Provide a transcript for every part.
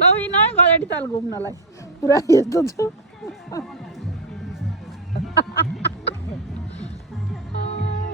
लगिन है गजडी ताल घुम्नलाई पुरा यस्तो छ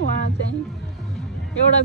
वहाँ चाहिँ एउटा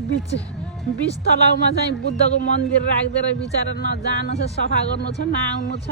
बीच तलाउमा चाहिँ बुद्धको मन्दिर राखिदिएर बिचारा नजानु छ सफा गर्नु छ नआउनु छ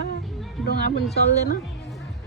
डोङा पनि चल्दैन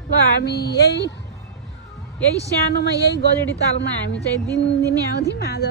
ल हामी यही सानोमा यही गजडी तालमा हामी चाहिँ दिनदिनै आउँथ्यौँ आज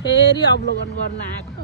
फेरि अवलोकन गर्न आएको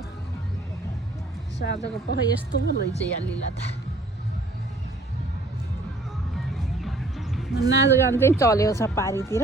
साँझको पख यस्तो पो रहेछ यहाँ लीला त नाचगान चाहिँ चलेको छ पारीतिर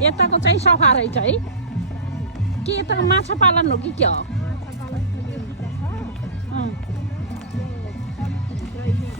यताको चाहिँ सफा रहेछ है के यताको माछा पालन हो कि के हो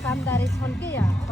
कामदारी छन् के यहाँ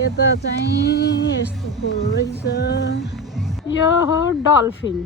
यता चाहिँ यस्तो रहेछ यो हो डल्फिन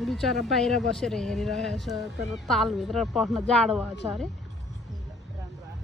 बिचरा बाहिर बसेर हेरिरहेको छ तर तालभित्र पस्न जाडो भएछ अरे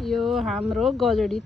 यो हाम्रो गजडी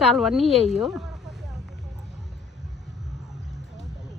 ताल भन्ने यही हो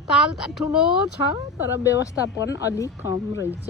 ताल त ठुलो छ तर व्यवस्थापन अलिक कम रहेछ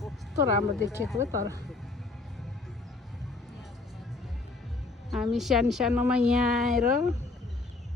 कस्तो राम्रो देखिएको तर हामी सानोमा यहाँ आएर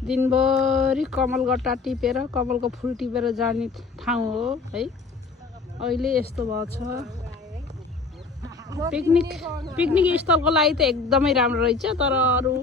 दिनभरि कमलगट्टा टिपेर कमलको फुल टिपेर जाने ठाउँ हो है अहिले यस्तो भएको छ पिकनिक स्थलको लागि त एकदमै राम्रो रहेछ तर अरू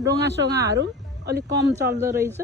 डोङासोङाहरू अलिक कम चल्दो रहेछ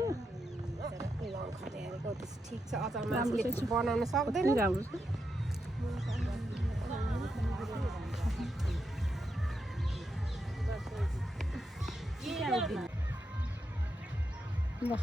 बनाउन सक्दैन राम्रो छ ल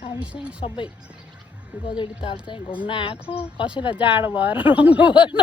हामी चाहिँ सबै गजडी ताल चाहिँ घुम्न आएको कसैलाई जाडो भएर रङ्गो भएन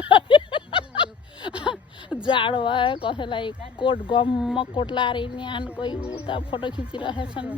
जाडो भयो कसैलाई कोट गम्म कोट लाएर यहाँ कोही उता फोटो खिचिरहेका छन्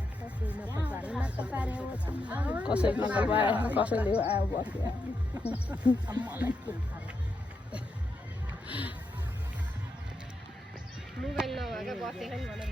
कसैले नकल पारेको कसैले आयो बस्यो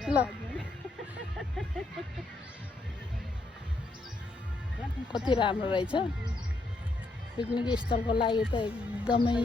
ल कति राम्रो रहेछ पिकनिक स्थलको लागि त एकदमै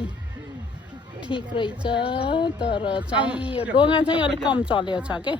ठिक रहेछ तर चाहिँ यो डोङा चाहिँ अलिक कम चलेको छ के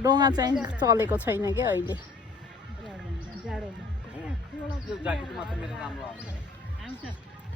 डोङा चाहिँ चलेको छैन क्या अहिले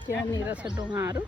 त्यहाँनिर छ डोङाहरू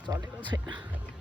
चलेको छैन